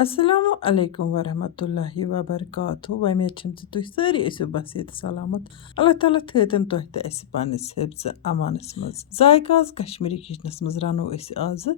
Assalamu alaikum warahmatullahi wabarakatuh. Wamid chum tu sari ٲسِو bas yet salamat. Allah Ta'ala thaitan toh te esi panis hebs amanas maz. Zaykaz Kashmiri kitchens maz rano esi az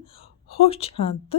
hoch hant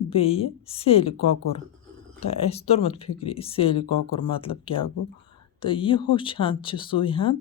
bey seli kokur. Ta es tormat fikri seli kokur matlab kya go. Ta ye hoch hant ch suy hant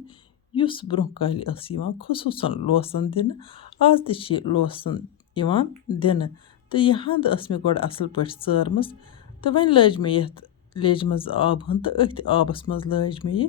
yus bruh kali as yiwan khususan losan din az tı chi losan yiwan din. تہٕ یہِ ہَنٛد ٲس مےٚ گۄڈٕ اَصٕل پٲٹھۍ ژٲرمٕژ تہٕ وۄنۍ لٲج مےٚ یَتھ لیٚجہِ منٛز آب ہٕن تہٕ أتھۍ آبَس منٛز لٲج مےٚ یہِ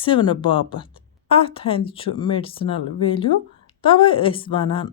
سِونہٕ باپتھ اَتھ ہَنٛدِ چھُ میڈِسنَل ویلیوٗ تَوَے ٲسۍ وَنان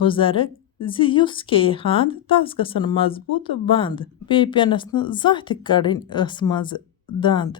بُزرٕگ زِ یُس کھیٚیہِ ہَنٛد تَس گژھن مضبوٗط بنٛد بیٚیہِ پیٚنَس نہٕ زانٛہہ تہِ کَڑٕنۍ ٲسہٕ منٛزٕ دنٛد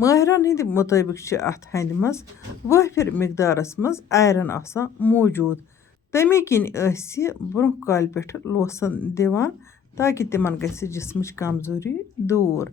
مٲہرَن ہِنٛدِ مُطٲبِق چھِ اَتھ ہَنٛدِ منٛز وٲفِر مِقدارَس منٛز آیرَن آسان موٗجوٗد تَمے کِنۍ ٲسۍ یہِ برٛونٛہہ کالہِ پٮ۪ٹھٕ لوسَن دِوان تاکہِ تِمَن گژھِ جِسمٕچ کمزوٗری دوٗر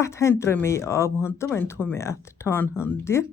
اَتھ ہَنٛدِ ترٛٲو مےٚ یہِ آبہٕ ہٕن تہٕ وۄنۍ تھوٚو مےٚ اَتھ ٹھانٛڈٕ ہٕن دِتھ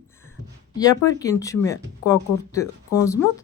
یَپٲرۍ کِنۍ چھُ مےٚ کۄکُر تہِ کونٛزمُت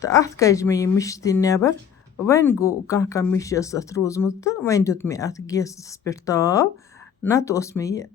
تہٕ اَتھ کَجہِ مےٚ یہِ مِشہِ تہِ نٮ۪بر وۄنۍ گوٚو کانٛہہ مِش ٲس اَتھ روٗزمٕژ تہٕ وۄنۍ دیُت مےٚ اَتھ گیسَس پٮ۪ٹھ تاو نَتہٕ اوس مےٚ یہِ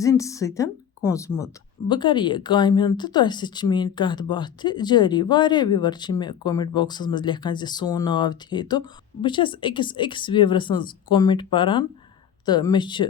زِنہِ سۭتۍ کونٛزمُت بہٕ کَرٕ یہِ کامہِ ہُنٛد تہٕ تۄہہِ سۭتۍ چھِ میٛٲنۍ کَتھ باتھ تہِ جٲری واریاہ وِوَر چھِ مےٚ کومٮ۪نٛٹ بۄکسَس منٛز لیکھان زِ سون ناو تہِ ہیٚتو بہٕ چھَس أکِس وِورٕ سٕنٛز کومٮ۪نٛٹ پَران تہٕ مےٚ چھِ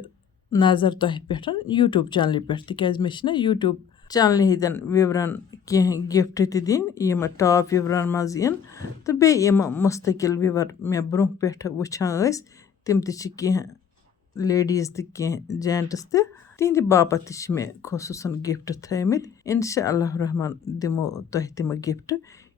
نظر تۄہہِ پٮ۪ٹھ یوٗٹیوٗب چَنلہِ پٮ۪ٹھ تِکیٛازِ مےٚ چھِنہ یوٗٹیوٗب چَنلہِ ہِنٛدٮ۪ن وِورَن کینٛہہ گِفٹ تہِ دِنۍ یِم ٹاپ وِورَن منٛز یِن تہٕ بیٚیہِ یِم مُستقل وِور مےٚ برٛونٛہہ پٮ۪ٹھٕ وٕچھان ٲسۍ تِم تہِ چھِ کینٛہہ لیڈیٖز تہٕ کینٛہہ جَنٹٕس تہِ تِہنٛدِ باپتھ تہِ چھِ مےٚ خصوٗصَن گِفٹ تھٲیمٕتۍ اِنشاء اللہ رحمان دِمو تۄہہِ تِمہٕ گِفٹ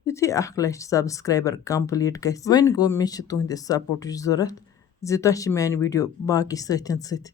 یُتھُے 1,00,000 سبسکرایبر کمپلیٖٹ گژھِ وۄنۍ گوٚو مےٚ چھِ تُہنٛدِ سپوٹٕچ ضوٚرَتھ زِ تۄہہِ چھِ میٛانہِ ویٖڈیو باقٕے سٲتھٮ۪ن سۭتۍ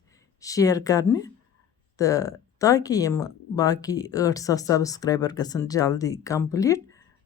شِیَر کَرنہِ تہٕ تاکہِ یِمہٕ باقٕے 8,000 سبسکرایبر گژھن جلدی کمپلیٖٹ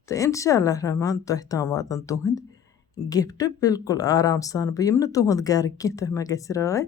تہٕ اِنشاء اللہ رحمان تۄہہِ تام واتَن تُہنٛدۍ گِفٹ بالکُل آرام سان بہٕ یِمہٕ نہٕ تُہُنٛد گرٕ کینٛہہ تۄہہِ ما گژھِ راے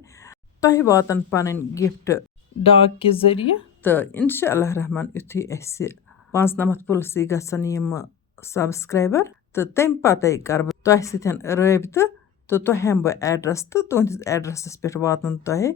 تۄہہِ واتَن پَنٕنۍ گِفٹ ڈاک کہِ ذٔریعہٕ تہٕ اِنشاء اللہ رحمان یُتھُے اَسہِ 95 پٕلسٕے گژھن یِمہٕ سبسکرایبر تہٕ تمہِ پَتے کَرٕ بہٕ تۄہہِ سۭتۍ رٲبطہٕ تہٕ تۄہہِ ہٮ۪مہٕ بہٕ ایڈرَس تہٕ تُہنٛدِس ایڈرَسَس پٮ۪ٹھ واتَن تۄہہِ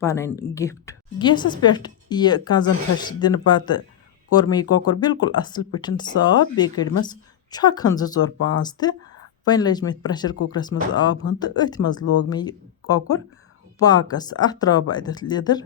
پَنٕنۍ گِفٹ گیسَس پٮ۪ٹھ یہِ کنٛزَن پھش دِنہٕ پَتہٕ کوٚر مےٚ یہِ کۄکُر بالکُل اَصٕل پٲٹھۍ صاف بیٚیہِ کٔڑمَس چھۄکہٕ ہن 2-4-5 تہِ وۄنۍ لٔج مےٚ یَتھ پرٛیشَر کُکرَس منٛز آب ہن تہٕ أتھۍ منٛز لوگ مےٚ یہِ کۄکُر پاکَس اَتھ ترٛاو بہٕ اَتٮ۪تھ لیٚدٕر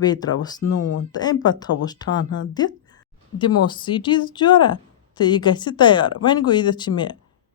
بیٚیہِ ترٛاوُس نوٗن تہٕ اَمہِ پَتہٕ تھاوُس ٹھانٛڈٕ ہن دِتھ دِمو سیٖٹی 2 جورا تہٕ یہِ گژھِ تیار وۄنۍ گوٚو ییٚتٮ۪تھ چھِ مےٚ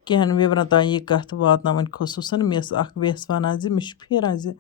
کینٛہَن وِورَن تام یہِ کَتھ واتناوٕنۍ خصوٗصاً مےٚ ٲس اَکھ وٮ۪س وَنان زِ مےٚ چھُ پھیران زِ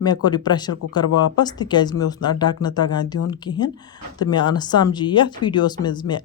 مےٚ کوٚر یہِ پرٛیشَر کُکَر واپَس تِکیٛازِ مےٚ اوس نہٕ اَتھ ڈَکنہٕ تَگان دیُن کِہیٖنۍ تہٕ مےٚ آو نہٕ سَمجھی یَتھ ویٖڈیوَس منٛز مےٚ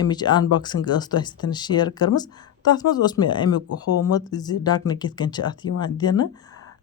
اَمِچ اَنباکسِنٛگ ٲس تۄہہِ سۭتۍ شِیَر کٔرمٕژ تَتھ منٛز اوس مےٚ اَمیُک ہومُت زِ ڈَکنہٕ کِتھ کٔنۍ چھِ اَتھ یِوان دِنہٕ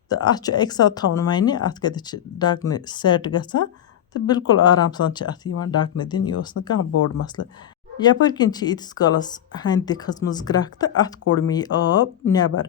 تہٕ اَتھ چھُ اَکہِ ساتہٕ تھاوُن وَنہِ اَتھ کَتٮ۪تھ چھِ ڈَکنہٕ سٮ۪ٹ گژھان تہٕ بالکُل آرام سان چھِ اَتھ یِوان ڈَکنہٕ دِنہٕ یہِ اوس نہٕ کانٛہہ بوٚڑ مَسلہٕ یَپٲرۍ کِنۍ چھِ ییٖتِس کالَس ہَنہِ تہِ کھٔژمٕژ گرٛٮ۪کھ تہٕ اَتھ کوٚڑ مےٚ یہِ آب نٮ۪بر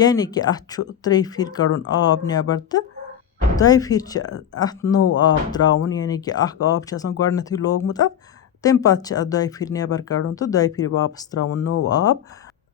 یعنی کہِ اَتھ چھُ 3 پھِرِ کَڑُن آب نٮ۪بر تہٕ 2 پھِرِ چھِ اَتھ نوٚو آب ترٛاوُن یعنی کہِ اَکھ آب چھُ آسان گۄڈٕنٮ۪تھٕے لوگمُت اَتھ تَمہِ پَتہٕ چھِ اَتھ 2 پھِرِ نٮ۪بر کَڑُن تہٕ 2 پھِرِ واپَس ترٛاوُن نوٚو آب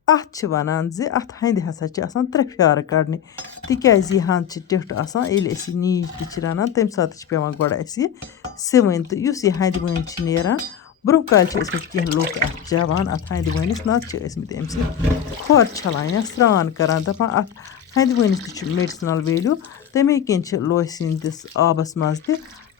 اَتھ چھِ وَنان زِ اَتھ ہَنٛدِ ہسا چھِ آسان 3 پھیارٕ کَڑنہِ تِکیٛازِ یہِ ہَنٛد چھِ ٹِٹھ آسان ییٚلہِ أسۍ یہِ نیٖج تہِ چھِ رَنان تَمہِ ساتہٕ چھِ پٮ۪وان گۄڈٕ اَسہِ یہِ سِوٕنۍ تہٕ یُس یہِ ہَنٛدِ وٲنۍ چھِ نیران برٛونٛہہ کالہِ چھِ ٲسۍمٕتۍ کینٛہہ لُکھ اَتھ چٮ۪وان اَتھ ہَنٛدِ وٲنِس نَتہٕ چھِ ٲسۍمٕتۍ اَمہِ سۭتۍ کھۄر چھَلان یا سرٛان کَران دَپان اَتھ ہَنٛدِ وٲنِس تہِ چھُ میڈِسنَل ویلیوٗ تَمے کِنۍ چھِ لوسہِ ہِنٛدِس آبَس منٛز تہِ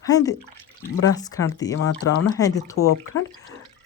ہَنٛدِ رَس کھنٛڈ تہِ یِوان ترٛاونہٕ ہَنٛدِ تھوپ کھنٛڈ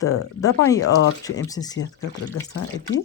تہٕ دَپان یہِ آب چھُ أمۍ سٕنٛدِ صحت خٲطرٕ گژھان أتی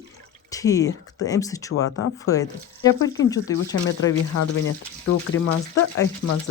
ٹھیٖک تہٕ اَمہِ سۭتۍ چھُ واتان فٲیدٕ یَپٲرۍ کِنۍ چھُو تُہۍ وٕچھان مےٚ ترٛٲو یہِ ہَنٛد وۄنۍ یَتھ ٹوکرِ منٛز تہٕ أتھۍ منٛز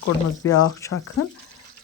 کوٚڑمَس بیٛاکھ چھۄکہٕ ہن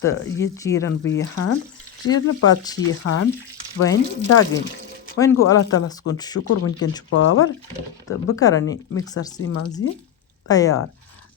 تہٕ یہِ چیٖرَن بہٕ یہِ ہَنٛد چیٖرنہٕ پَتہٕ چھِ یہِ ہَنٛد وۄنۍ دَگٕنۍ وۄنۍ گوٚو اللہ تعالیٰ ہَس کُن شُکُر وٕنۍکٮ۪ن چھُ پاوَر تہٕ بہٕ کَرَن یہِ مِکسَرسٕے منٛز یہِ تیار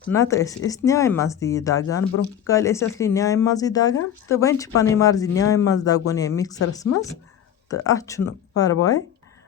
نَتہٕ ٲسۍ أسۍ نیامہِ منٛز تہِ یہِ دَگان برٛونٛہہ کالہِ ٲسۍ اَصلی نیامہِ منٛزٕے دَگان تہٕ وۄنۍ چھِ پَنٕنۍ مرضی نیامہِ منٛز دَگُن یا مِکسَرَس منٛز تہٕ اَتھ چھُنہٕ پَرواے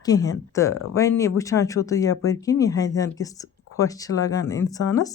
کِہیٖنۍ تہٕ وۄنۍ یہِ وٕچھان چھُو تُہۍ یَپٲرۍ کِنۍ یہِ ہَنٛدِ ہَن کِس خۄش چھِ لَگان اِنسانَس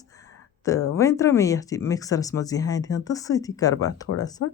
تہٕ وۄنۍ ترٛٲو مےٚ یَتھ یہِ مِکسَرَس منٛز یہِ ہَنٛدِ ہَن تہٕ سۭتی کَرٕ بہٕ اَتھ تھوڑا سا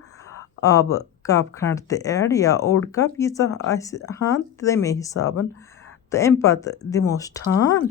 آبہٕ کَپ کھنٛڈ تہِ ایڈ یا اوٚڑ کَپ ییٖژاہ آسہِ ہَنٛد تَمے حِسابَن تہٕ اَمہِ پَتہٕ دِموس ٹھانٛڈ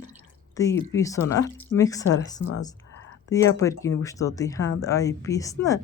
تہٕ یہِ پیٖسُن اَتھ مِکسَرَس منٛز تہٕ یَپٲرۍ کِنۍ وٕچھتو تُہۍ ہَنٛد آیہِ پیٖسنہٕ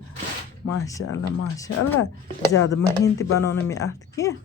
ماشاء اللہ ماشاء اللہ زیادٕ مٔہیٖن تہِ بَنوو نہٕ مےٚ اَتھ کینٛہہ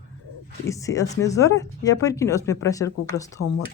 تہٕ یِژھٕے ٲس مےٚ ضوٚرَتھ یَپٲرۍ کِنۍ اوس مےٚ پرٛٮ۪شَر کُکرَس تھوٚمُت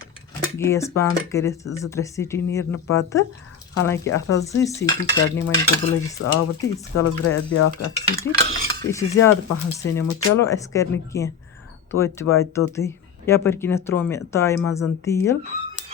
گیس بنٛد کٔرِتھ 2-3 سیٖٹی نیرنہٕ پَتہٕ حالانکہِ اَتھ آسہٕ 2 سیٖٹی کَڑنہِ وۄنۍ گوٚو بہٕ لٔجِس آوُر تہٕ ییٖتِس کالَس درٛاے اَتھ بیٛاکھ اَکھ سیٖٹی تہٕ یہِ چھِ زیادٕ پَہَن سیٚنیومُت چلو اَسہِ کَرِ نہٕ کینٛہہ تویتہِ واتہِ تُہۍ یَپٲرۍ کِنٮ۪تھ ترٛوو مےٚ تایہِ منٛز تیٖل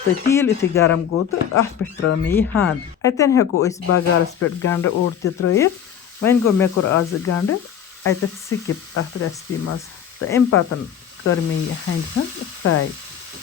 تہٕ تیٖل یُتھُے گرم گوٚو تہٕ اَتھ پٮ۪ٹھ ترٛٲو مےٚ یہِ ہَنٛد اَتٮ۪ن ہٮ۪کو أسۍ بَغارَس پٮ۪ٹھ گَنٛڈٕ اوٚڑ تہِ ترٛٲیِتھ وۄنۍ گوٚو مےٚ کوٚر آزٕ گَنٛڈٕ اَتٮ۪تھ سِکِپ اَتھ رٮ۪سپی منٛز تہٕ اَمہِ پَتہٕ کٔر مےٚ یہِ ہَنٛدِ ہٕن فرٛاے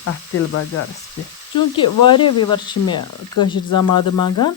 اَتھ تِلہٕ بَغارَس پٮ۪ٹھ چوٗنٛکہِ واریاہ وِوَر چھِ مےٚ کٲشِر زمادٕ منٛگان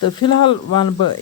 تہٕ فِلحال وَنہٕ بہٕ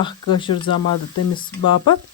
اَکھ کٲشُر زمادٕ تٔمِس باپَتھ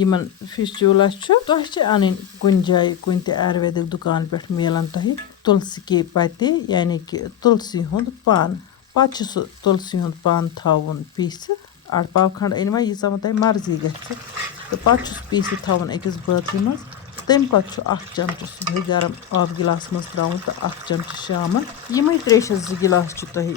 یِمَن فِش چوٗلا چھُ تۄہہِ چھِ اَنٕنۍ کُنہِ جایہِ کُنہِ تہِ آیُرویدِک دُکان پٮ۪ٹھ میلان تۄہہِ تُلسی کے پَتے یعنی کہِ تُلسی ہُنٛد پَن پَتہٕ چھُ سُہ تُلسی ہُنٛد پَن تھاوُن پیٖسِتھ اَڑٕ پاو کھنٛڈ أنۍ وۄنۍ ییٖژاہ وۄنۍ تۄہہِ مرضی گژھِ تہٕ پَتہٕ چھُ سُہ پیٖسِتھ تھاوُن أکِس بٲتلہِ منٛز تَمہِ پَتہٕ چھُ 1 چَمچہٕ صُبحٲے گرم آبہٕ گِلاس منٛز ترٛاوُن تہٕ 1 چَمچہٕ شامَن یِمَے ترٛیشَس 2 گِلاس چھِ تۄہہِ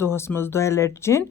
دۄہَس منٛز 2 لَٹہِ چیٚنۍ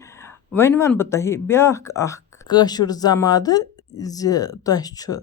وۄنۍ وَنہٕ بہٕ تۄہہِ بیٛاکھ اَکھ کٲشُر زمادٕ زِ تۄہہِ چھُ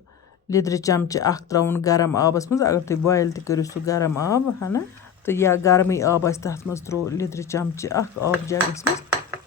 لیٚدرِ چَمچہٕ 1 ترٛاوُن گرم آبَس منٛز اگر تُہۍ بویِل تہِ کٔرِو سُہ گرم آب ہنا تہٕ یا گرمٕے آب آسہِ تَتھ منٛز ترٛوو لیٚدرِ چَمچہٕ 1 آب جَگَس منٛز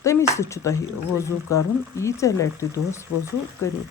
تَمی سۭتۍ چھُ تۄہہِ وضوٗ کَرُن ییٖژاہ لَٹہِ تُہۍ دۄہَس وضوٗ کٔرِو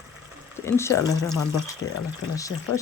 تہٕ اِنشاء اللہ رحمان بخشے اللہ تعالیٰ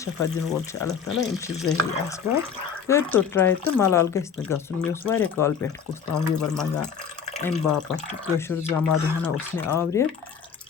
شفا دِنہٕ وول چھُ اللہ تعالیٰ یِم چھِ ظٲہری اَسباب کٔرۍتو ٹرٛاے تہٕ ملال گژھِ نہٕ گژھُن مےٚ اوس واریاہ کالہٕ پٮ۪ٹھ کُس تام وِوَر منٛگان اَمہِ باپَتھ تہٕ کٲشُر زمادٕ ہنا اوس مےٚ آوریر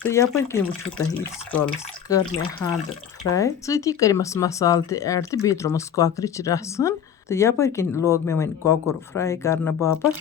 تہٕ یَپٲرۍ کِنۍ وٕچھِو تۄہہِ ییٖتِس کالَس کٔر مےٚ ہَنٛد فرٛاے سۭتی کٔرمَس مصالہٕ تہِ ایڈ تہٕ بیٚیہِ ترٛوومَس کۄکرٕچ رَسَن تہٕ یَپٲرۍ کِنۍ لوگ مےٚ وۄنۍ کۄکُر فرٛاے کَرنہٕ باپَتھ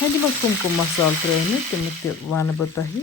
ہَنٛدِ منٛز کٕم مصالہٕ ترٛٲے مےٚ تِم تہِ وَنہٕ بہٕ تۄہہِ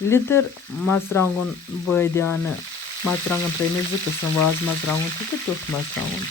لیٚدٕر مرژٕوانٛگُن بٲدیانہٕ مرژٕوانٛگَن ترٛٲے مےٚ 2 قٕسٕم وازٕ مرژٕوانٛگُن تہِ تہٕ ٹیوٚٹھ مرژٕوانٛگُن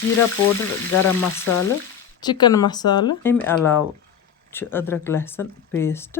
زیٖرا پوڈَر گرم مصالہٕ چِکَن مصالہٕ اَمہِ علاوٕ چھُ أدرَک لہسن پیسٹ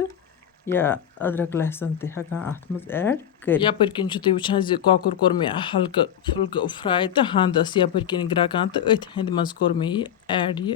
یا أدرَک لہسن تہِ ہٮ۪کان اَتھ منٛز ایڈ کٔرِتھ یَپٲرۍ کِنۍ چھُ تُہۍ وٕچھان زِ کۄکُر کوٚر مےٚ ہلکہٕ پھُلکہٕ فرٛاے تہٕ ہَنٛد ٲس یَپٲرۍ کِنۍ گرٛٮ۪کان تہٕ أتھۍ ہَنٛدِ منٛز کوٚر مےٚ یہِ ایڈ یہِ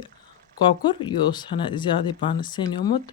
کۄکُر یہِ اوس ہنا زیادَے پَہنَس سیٚنیومُت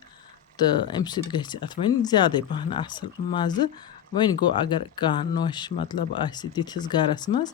تہٕ اَمہِ سۭتۍ گژھِ اَتھ وۄنۍ زیادَے پَہَن اَصٕل مَزٕ وۄنۍ گوٚو اگر کانٛہہ نوٚش مطلب آسہِ تِتھِس گَرَس منٛز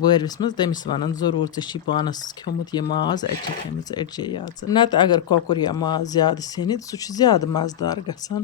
وٲرۍوِس منٛز تٔمِس وَنان ضروٗر ژےٚ چھی پانَس کھیوٚمُت یہِ ماز اَتہِ چھےٚ کھیٚمٕژ أڑجے یاژٕ نَتہٕ اگر کۄکُر یا ماز زیادٕ سیٚنہِ سُہ چھُ زیادٕ مَزٕدار گژھان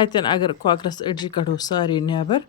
اَتٮ۪ن اگر کۄکرَس أڑجہِ کَڑو سارے نٮ۪بر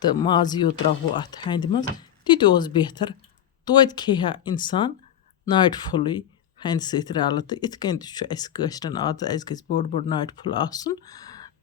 تہٕ مازٕ یوت ترٛاوہو اَتھ ہَنٛدِ منٛز تہِ تہِ اوس بہتر توتہِ کھیٚیہِ ہا اِنسان ناٹہِ پھوٚلٕے ہَنٛدِ سۭتۍ رَلہٕ تہٕ یِتھ کٔنۍ تہِ چھُ اَسہِ کٲشرٮ۪ن عادت اَسہِ گژھِ بوٚڑ ناٹہِ پھوٚل آسُن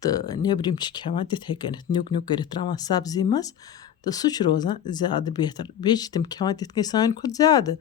تہٕ نیٚبرِم چھِ کھٮ۪وان تِتھَے کٔنٮ۪تھ نیُک نیُک کٔرِتھ ترٛاوان سبزی منٛز تہٕ سُہ چھُ روزان زیادٕ بہتر بیٚیہِ چھِ تِم کھٮ۪وان تِتھ کٔنۍ سانہِ کھۄتہٕ زیادٕ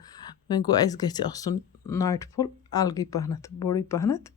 وۄنۍ گوٚو اَسہِ گژھِ آسُن ناٹہِ پھوٚل الگٕے پَہنَتھ بوٚڑٕے پَہنَتھ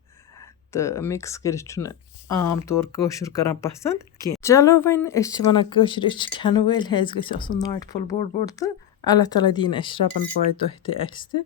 تہٕ مِکٕس کٔرِتھ چھُنہٕ عام طور کٲشُر کَران پَسنٛد کینٛہہ چلو وۄنۍ أسۍ چھِ وَنان کٲشِرۍ أسۍ چھِ کھٮ۪نہٕ وٲلۍ اَسہِ گژھِ آسُن ناٹہِ پھوٚل بوٚڑ تہٕ اللہ تعالیٰ دِیِن اَسہِ شرٛپَن پاے تۄہہِ تہِ اَسہِ تہِ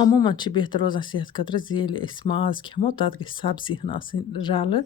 عموٗماً چھِ بہتر روزان صحت خٲطرٕ زِ ییٚلہِ أسۍ ماز کھٮ۪مو تَتھ گژھِ سبزی ہن آسٕنۍ رَلہٕ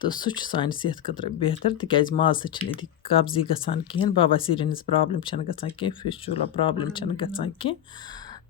تہٕ سُہ چھُ سانہِ صحت خٲطرٕ بہتر تِکیٛازِ مازٕ سۭتۍ چھِنہٕ أتی قبضی گژھان کِہیٖنۍ باباسیٖرِن ہِنٛز پرٛابلِم چھَنہٕ گژھان کینٛہہ فِش چوٗلا پرٛابلِم چھَنہٕ گژھان کینٛہہ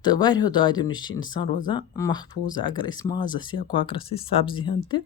تہٕ واریاہو دادیو نِش چھِ اِنسان روزان محفوٗظ اگر أسۍ مازَس یا کۄکرَس سۭتۍ سبزی ہن تہِ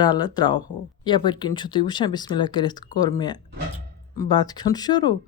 رَلہٕ ترٛاوہو یَپٲرۍ کِنۍ چھُو تُہۍ وٕچھان بِسمہِ اللہ کٔرِتھ کوٚر مےٚ بَتہٕ کھیوٚن شروٗع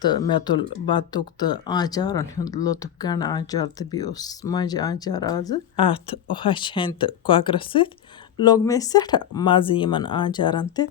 تہٕ مےٚ تُل بَتُک تہٕ آنچارَن ہُنٛد لطف گَنٛڈٕ آنچار تہٕ بیٚیہِ اوس مۄنٛجہِ آنچار آزٕ اَتھ ہۄچھِ ہَنہِ تہٕ کۄکرَس سۭتۍ لوٚگ مےٚ سٮ۪ٹھاہ مَزٕ یِمَن آنچارَن تہِ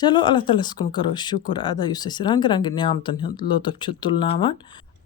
چلو اللہ تعالیٰ ہَس کُن کَرو شُکُر اَدا یُس اَسہِ رنٛگہٕ رنٛگہٕ نعمتَن ہُنٛد لطف چھُ تُلناوان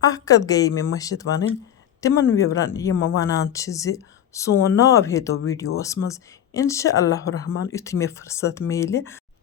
اَکھ کَتھ گٔیے مےٚ مٔشِتھ وَنٕنۍ تِمَن وِورَن یِم وَنان چھِ زِ سون ناو ہیٚتو ویٖڈیووَس منٛز اِنشاء اللہ رحمان یُتھُے مےٚ فٕرصت میلہِ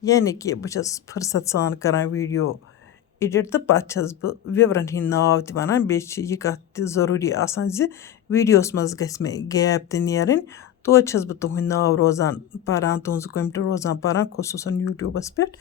یعنی کہِ بہٕ چھَس فٕرصت سان کَران ویٖڈیو اٮ۪ڈِٹ تہٕ پَتہٕ چھَس بہٕ وِورَن ہِنٛدۍ ناو تہِ وَنان بیٚیہِ چھِ یہِ کَتھ تہِ ضٔروٗری آسان زِ ویٖڈیوَس منٛز گژھِ مےٚ گیپ تہِ نیرٕنۍ توتہِ چھَس بہٕ تُہُنٛدۍ ناو روزان پَران تُہٕنٛزٕ کوٚمٮ۪نٛٹ روزان پَران خصوٗصاً یوٗٹیوٗبَس پٮ۪ٹھ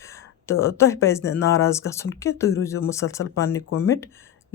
تہٕ تۄہہِ پَزِ نہٕ ناراض گژھُن کینٛہہ تُہۍ روٗزِو مُسلسل پنٛنہِ کوٚمٮ۪نٛٹ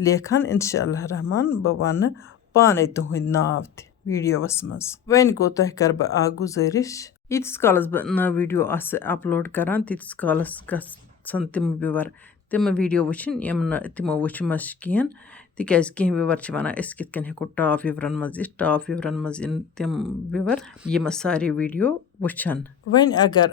لیکھان اِنشاء اللہ رحمان بہٕ وَنہٕ پانَے تُہُنٛدۍ ناو تہِ ویٖڈیووَس منٛز وۄنۍ گوٚو تۄہہِ کَرٕ بہٕ اَکھ گُزٲرِش ییٖتِس کالَس بہٕ نٔو ویٖڈیو آسہٕ اَپلوڈ کَران تیٖتِس کالَس گژھن تِم وِور تِمہٕ ویٖڈیو وٕچھِنۍ یِم نہٕ تِمو وٕچھمَژ چھِ کِہیٖنۍ تِکیٛازِ کینٛہہ وِور چھِ وَنان أسۍ کِتھ کٔنۍ ہٮ۪کو ٹاپ وِورَن منٛز یِتھ ٹاپ وِورَن منٛز یِن تِم وِور یِمہٕ سارے ویٖڈیو وٕچھَن وۄنۍ اگر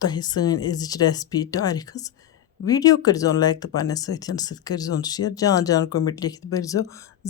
تۄہہِ سٲنۍ أزِچ ریسپی ٹارِکھٕز ویٖڈیو کٔرۍزیون لایک تہٕ پنٛنٮ۪ن سٲتھیَن سۭتۍ کٔرۍزیون شِیَر جان جان کوٚمٮ۪نٛٹ لیکھِتھ بٔرۍزیو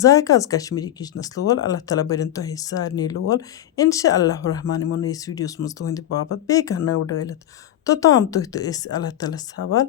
ذایقاز کشمیٖری کِچنَس لول اللہ تعالیٰ بٔرِنۍ تۄہہِ سارنٕے لول اِنشاء اللہ الرحمٰن یِمو نٔیِس ویٖڈیوَس منٛز تُہٕنٛدِ باپتھ بیٚیہِ کانٛہہ نٔو ڈٲلِتھ توٚتام تُہۍ تہٕ أسۍ اللہ تعالیٰ ہَس حوال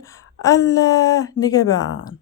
اللہ نِگہبان